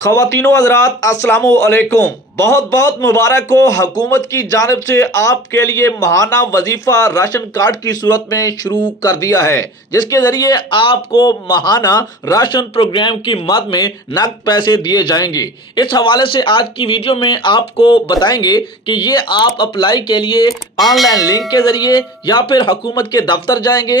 ख़वातीनो हज़रात अस्सलामु अलैकुम। बहुत बहुत मुबारक हो। हुकूमत की जानिब से आपके लिए महाना वजीफ़ा राशन कार्ड की सूरत में शुरू कर दिया है, जिसके ज़रिए आपको महाना राशन प्रोग्राम की मद में नकद पैसे दिए जाएंगे। इस हवाले से आज की वीडियो में आपको बताएंगे कि ये आप अप्लाई के लिए ऑनलाइन लिंक के ज़रिए या फिर हुकूमत के दफ्तर जाएंगे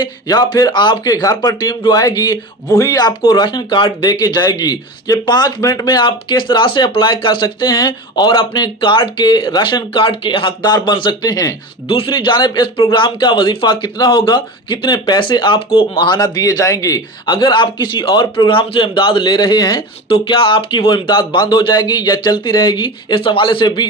या फिर आपके घर पर टीम जो आएगी वही आपको राशन कार्ड दे के जाएगी। ये 5 मिनट में आप किस तरह से अप्लाई कर सकते हैं और अपने कार्ड के राशन कार्ड के हकदार बन सकते हैं। दूसरी जानिब इस प्रोग्राम का वजीफा कितना होगा, कितने पैसे आपको माहाना दिए जाएंगे। अगर आप किसी और प्रोग्राम से इमदाद ले रहे हैं तो क्या आपकी वो इमदाद बंद हो जाएगी या चलती रहेगी, इस हवाले से भी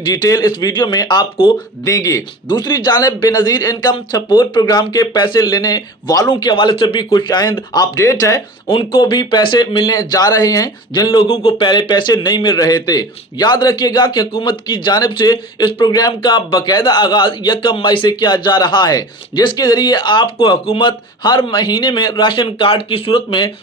डिटेल इस वीडियो में आपको देंगे। दूसरी जानिब बेनजीर इनकम सपोर्ट प्रोग्राम के पैसे लेने वालों के हवाले से भी कुछ आइंद अपडेट है। उनको भी पैसे मिलने जा रहे हैं जिन लोगों को पहले पैसे नहीं मिल रहे थे। याद रखिएगा कि हुकूमत की जानिब से इस प्रोग्राम का बाकायदा आगाज 1 मई से किया जा रहा है, जिसके जरिए आपको हुकूमत हर महीने में राशन कार्ड की सूरत में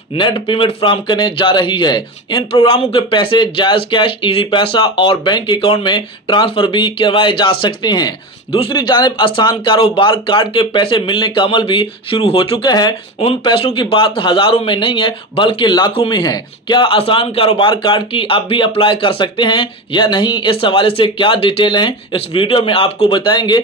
नेट पेमेंट फ्राहम करने जा रही है। इन प्रोग्रामों के पैसे जायज कैश, इजी पैसा और बैंक अकाउंट में ट्रांसफर भी करवाए जा सकते हैं। दूसरी जानिब आसान कारोबार कार्ड के पैसे मिलने का अमल भी शुरू हो चुका है। उन पैसों की बात हजारों में नहीं है बल्कि लाखों में है। क्या आसान कारोबार कार्ड की अब भी अप्लाई कर सकते हैं या नहीं, इस हवाले से क्या डिटेल है इस वीडियो में आपको बताएंगे।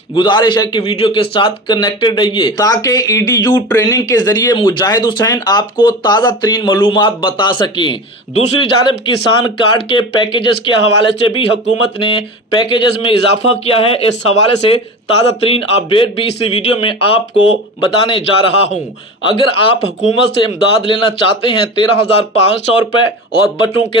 गुजारिश है कि वीडियो के साथ कनेक्टेड रहिए ताकि EDU ट्रेनिंग के जरिए मुजाहिद हुसैन आपको ताज़ा तरीन मालूमात बता सकें। दूसरी जानिब किसान कार्ड के पैकेजेस के हवाले से भी हुकूमत ने पैकेजेस में इजाफा किया है। इस हवाले से ताज़ा तरीन अपडेट भी इस वीडियो में आपको बताने जा रहा हूं। अगर आप हुकूमत से इमदाद लेना चाहते हैं 13,500 रुपये और बच्चों के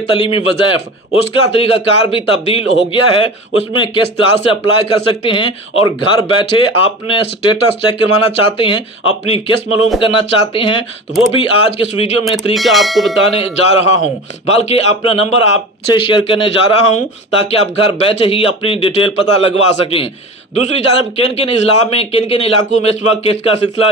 तलीमी वज़ाइफ, उसका तरीक़ाकार भी तब्दील हो गया है। उसमें किस तरह से अप्लाई कर सकते हैं और घर बैठे आपने स्टेटस चेक करवाना चाहते हैं, अपनी किस्त मालूम करना चाहते हैं, तो वो भी आज के इस वीडियो में तरीका आपको बताने जा रहा हूँ। बल्कि अपना नंबर आपसे शेयर करने जा रहा हूँ ताकि आप घर बैठे ही अपनी डिटेल पता लगवा सकें। दूसरी जानब किन किन इजला में किन किन इलाकों में इस वक्त इसका सिलसिला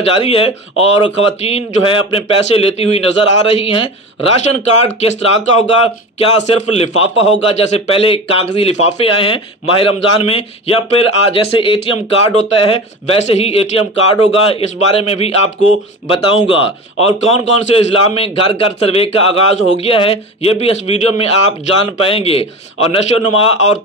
जारी है और खवातीन जो है अपने पैसे लेती हुई नजर आ रही हैं। राशन कार्ड किस तरह का होगा, क्या सिर्फ लिफाफा होगा जैसे पहले कागजी लिफाफे आए हैं माह रमजान में, या फिर जैसे ATM कार्ड होता है वैसे ही ATM कार्ड होगा, इस बारे में भी आपको बताऊंगा। और कौन कौन से इजला में घर घर सर्वे का आगाज हो गया है ये भी इस वीडियो में आप जान पाएंगे। और नशो नुमा और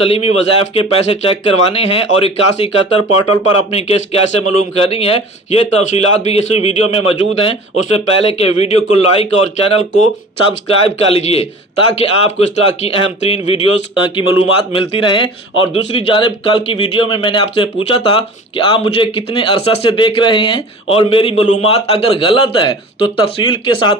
तलीमी वज़ाइफ के पैसे चेक करवाने हैं और 8171 पोर्टल पर अपनी किस्त कैसे मालूम करनी है, ये तफसीलात भी इस वीडियो में मौजूद हैं। उससे पहले के वीडियो को लाइक और चैनल को सब्सक्राइब कर लीजिए ताकि आपको इस तरह की अहम तरीन वीडियोस की मालूमात मिलती रहें। और दूसरी जानिब कल की वीडियो में मैंने आपसे पूछा था कि आप मुझे कितने अरसा से देख रहे हैं और मेरी मालूमात अगर गलत है तो तफसील के साथ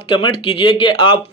कमेंट कीजिए कि आप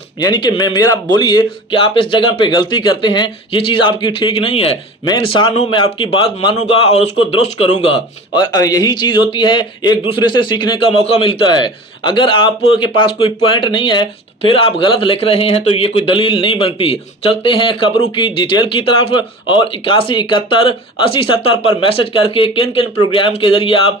यानी कि मेरा बोलिए कि आप इस जगह पे गलती करते हैं, ये चीज़ आपकी ठीक नहीं है। मैं इंसान हूँ, मैं आपकी बात मानूंगा और उसको दुरुस्त करूंगा और यही चीज़ होती है, एक दूसरे से सीखने का मौका मिलता है। अगर आपके पास कोई पॉइंट नहीं है तो फिर आप गलत लिख रहे हैं तो ये कोई दलील नहीं बनती। चलते हैं खबरों की डिटेल की तरफ और 81718070 पर मैसेज करके किन किन प्रोग्राम के जरिए आप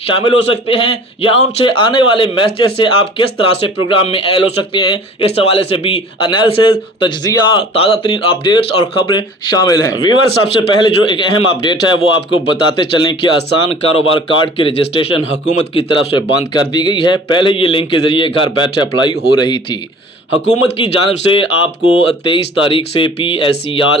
शामिल हो सकते हैं या उनसे आने वाले मैसेज से आप किस तरह से प्रोग्राम में ऐड हो सकते हैं, इस हवाले से भी एनालिसिस, तज्जिया, ताज़ा तरीन अपडेट्स और खबरें शामिल हैं। व्यूअर, सबसे पहले जो एक अहम अपडेट है वो आपको बताते चलें कि आसान कारोबार कार्ड की रजिस्ट्रेशन हुकूमत की तरफ से बंद कर दी गई है। पहले ये लिंक के जरिए घर बैठे अप्लाई हो रही थी। हुकूमत की जानिब से आपको 23 तारीख से PSER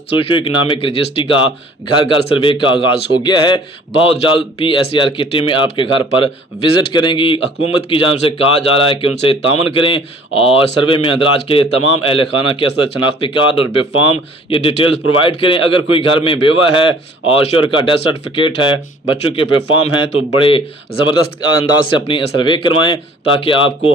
सोशो इकनॉमिक रजिस्ट्री का घर घर सर्वे का आगाज़ हो गया है। बहुत जल्द PSER की टीमें आपके घर पर विज़िट करेंगी। हुकूमत की जानिब से कहा जा रहा है कि उनसे तावन करें और सर्वे में अंदराज के लिए तमाम अहल खाना के असर शनाख्ती कार्ड और बेफार्म ये डिटेल्स प्रोवाइड करें। अगर कोई घर में बेवा है और शोहर का डेथ सर्टिफिकेट है, बच्चों के बेफार्म हैं, तो बड़े ज़बरदस्त अंदाज से अपनी सर्वे करवाएँ ताकि आपको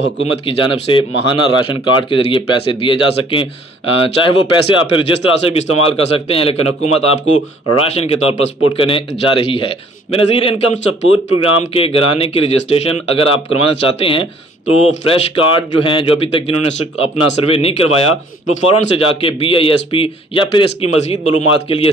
हुकूमत की जानिब से माहाना राशन कार्ड के जरिए पैसे दिए जा सकें। चाहे वो पैसे आप फिर जिस तरह से भी इस्तेमाल कर सकते हैं, लेकिन हुकूमत आपको राशन के तौर पर सपोर्ट करने जा रही है। बेनज़ीर इनकम सपोर्ट प्रोग्राम के घराने की रजिस्ट्रेशन अगर आप करवाना चाहते हैं तो फ्रेश कार्ड जो हैं, जो अभी तक जिन्होंने अपना सर्वे नहीं करवाया, वो फ़ौरन से जाके BISP या फिर इसकी मज़ीद मालूमात के लिए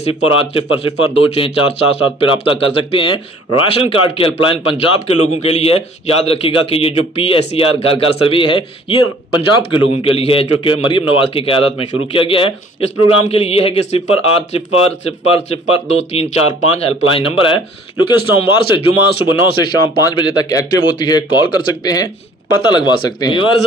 08002647 पर रब्ता कर सकते हैं। राशन कार्ड की हेल्पलाइन पंजाब के लोगों के लिए है। याद रखिएगा कि ये जो PSER घर घर सर्वे है, ये पंजाब के लोगों के लिए है, जो कि मरीम नवाज की क़यादत में शुरू किया गया है। इस प्रोग्राम के लिए ये है कि 0800002345 हेल्पलाइन नंबर है, जो कि सोमवार से जुमा सुबह 9 से शाम 5 बजे तक एक्टिव होती है। कॉल कर सकते हैं, पता लगवा सकते हैं। व्यूअर्स,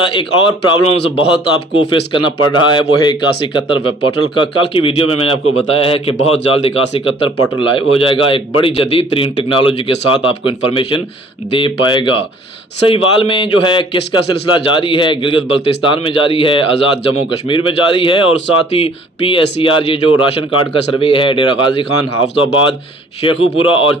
एक और प्रॉब्लम्स बहुत आपको फेस करना पड़ रहा है, वो है 8171 वेब पोर्टल का। कल की वीडियो में मैंने आपको बताया है कि बहुत जल्द 8171 पोर्टल लाइव हो जाएगा, एक बड़ी जदीद तरीन टेक्नोलॉजी के साथ आपको इन्फॉर्मेशन दे पाएगा। सहीवाल में जो है केस का सिलसिला जारी है, गिलगित बल्तिस्तान में जारी है, आज़ाद जम्मू कश्मीर में जारी है, और साथ ही PSER ये जो राशन कार्ड का सर्वे है, डेरा गाजी खान, हाफजाबाद, शेखुपुरा और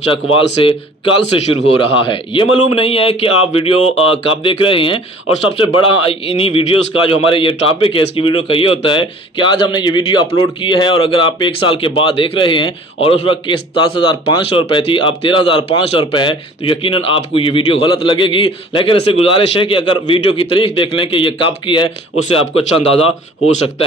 चकवाल से कल से शुरू हो रहा है। ये मालूम नहीं है कि आप वीडियो कब देख रहे हैं, और सबसे बड़ा इन्हीं वीडियोस का जो हमारे ये टॉपिक है इसकी वीडियो का ये होता है कि आज हमने ये वीडियो अपलोड की है, और अगर आप 1 साल के बाद देख रहे हैं और उस वक्त केस 10,500 रुपये थी, अब 13,500 रुपये है, तो यकीनन आपको ये वीडियो गलत लगेगी। लेकिन इससे गुजारिश है कि अगर वीडियो की तारीख देख लें कि ये कब की है, उससे आपको अच्छा अंदाज़ा हो सकता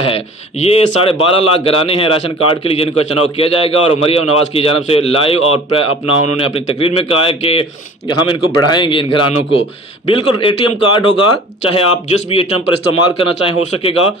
है। ये 12.5 लाख घराने हैं राशन कार्ड के लिए जिनका चुनाव किया जाएगा, और मरीम नवाज की जानिब से लाइव और उन्होंने अपनी तकरीर में कहा है कि हम इनको बढ़ाएंगे, इन घरानों को। बिल्कुल ATM कार्ड होगा, चाहे आप जिस भी ATM पर इस्तेमाल करना चाहें हो सकेगा।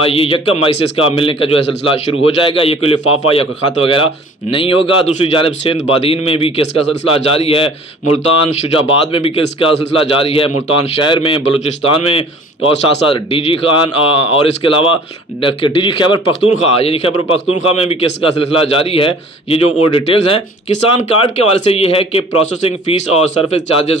ये 1 मई से इसका मिलने का जो है सिलसिला शुरू हो जाएगा। ये कोई लिफाफा या कोई खत वगैरह नहीं होगा। दूसरी जानिब सिंध बादीन में भी किस का सिलसिला जारी है, मुल्तान शुजाबाद में भी किस का सिलसिला जारी है, मुल्तान शहर में, बलूचिस्तान में, और साथ साथ DG खान और इसके अलावा DG खैबर पख्तूनख्वा यानी खैबर पख्तूनख्वा में भी किस का सिलसिला जारी है। ये जो वो डिटेल्स हैं किसान कार्ड के हवाले से ये है कि प्रोसेसिंग फ़ीस और सर्विस चार्जेस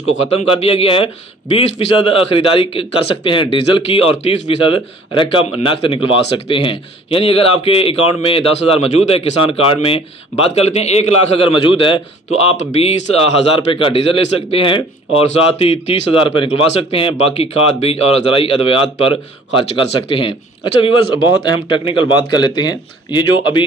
को ख़त्म कर दिया गया है। 20% ख़रीदारी कर सकते हैं डीजल की, और 30% रकम नकद निकलवा सकते हैं। यानी अगर आपके अकाउंट में 10,000 मौजूद है, किसान कार्ड में बात कर लेते हैं 1 लाख अगर मौजूद है, तो आप 20,000 रुपये का डीजल ले सकते हैं, और साथ ही 30,000 रुपये निकलवा सकते हैं। बाकी खाद, बीज और ज़राई अद्वियात पर खर्च कर सकते हैं। अच्छा व्यूअर्स, बहुत अहम टेक्निकल बात कर लेते हैं। ये जो अभी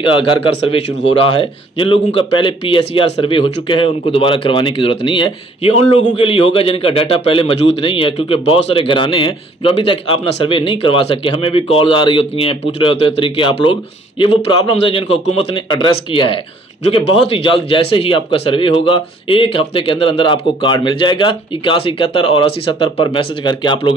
घर घर सर्वे शुरू हो रहा है, जिन लोगों का पहले PSER सर्वे हो चुके हैं उनको दोबारा करवाने की ज़रूरत नहीं है। ये उन लोगों के लिए होगा जिनका डाटा पहले मौजूद नहीं है, क्योंकि बहुत सारे घराने हैं जो अभी तक अपना सर्वे नहीं करवा सके। हमें भी कॉल आ रही होती हैं, पूछ रहे होते हैं तरीके आप लोग। ये वो प्रॉब्लम्स हैं जिनको हुकूमत ने एड्रेस किया है, जो कि बहुत ही जल्द जैसे ही आपका सर्वे होगा 1 हफ्ते के अंदर अंदर आपको कार्ड मिल जाएगा। 8171 और 8070 पर मैसेज करके आप लोग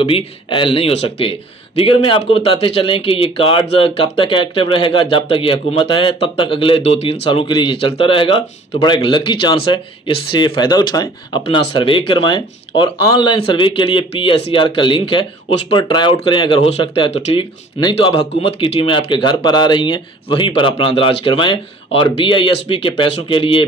अभी एल नहीं हो सकते। दीगर में आपको बताते चलें कि ये कार्ड्स कब तक एक्टिव रहेगा, जब तक ये हुकूमत है तब तक अगले 2-3 सालों के लिए ये चलता रहेगा। तो बड़ा एक लकी चांस है, इससे फ़ायदा उठाएं, अपना सर्वे करवाएं, और ऑनलाइन सर्वे के लिए PSER का लिंक है, उस पर ट्राई आउट करें। अगर हो सकता है तो ठीक, नहीं तो अब हुकूमत की टीमें आपके घर पर आ रही हैं, वहीं पर अपना अंदराज करवाएं। और BISP के पैसों के लिए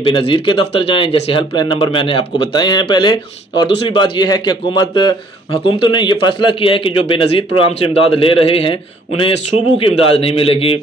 बेनज़ीर के दफ्तर जाएं, जैसे हेल्पलाइन नंबर मैंने आपको बताए हैं पहले। और दूसरी बात यह है कि हुकूमतों ने यह फैसला किया है कि जो बेनज़ीर प्रोग्राम से इमदाद ले रहे हैं उन्हें सूबों की इमदाद नहीं मिलेगी।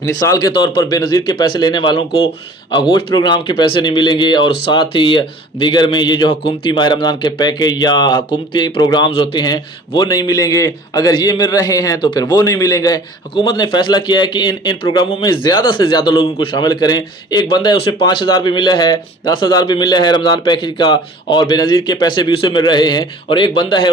मिसाल के तौर पर बेनज़ीर के पैसे लेने वालों को आगोश प्रोग्राम के पैसे नहीं मिलेंगे, और साथ ही दीगर में ये जो हुकूमती माह रमज़ान के पैकेज या हुकूमती प्रोग्राम्स होते हैं वो नहीं मिलेंगे। अगर ये मिल रहे हैं तो फिर वो नहीं मिलेंगे। हुकूमत ने फैसला किया है कि इन प्रोग्रामों में ज़्यादा से ज़्यादा लोगों को शामिल करें। एक बंदा है उसे 5,000 भी मिला है, 10,000 भी मिला है रमज़ान पैकेज का, और बेनज़ीर के पैसे भी उसे मिल रहे हैं, और एक बंदा है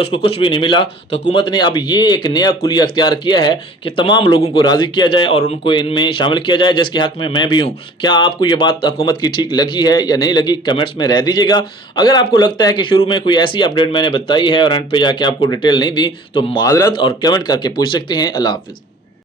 उसको कुछ भी नहीं मिला। तो हुकूमत ने अब ये एक नया कुलिया अख्तियार किया है कि तमाम लोगों को राज़ी किया जाए और उनको इनमें शामिल किया जाए, जिसके हक़ में मैं भी हूँ। क्या आपको ये बात हुकूमत की ठीक लगी है या नहीं लगी, कमेंट्स में रह दीजिएगा। अगर आपको लगता है कि शुरू में कोई ऐसी अपडेट मैंने बताई है और एंड पे जाके आपको डिटेल नहीं दी, तो माजरत और कमेंट करके पूछ सकते हैं। अल्लाह हाफ़िज़।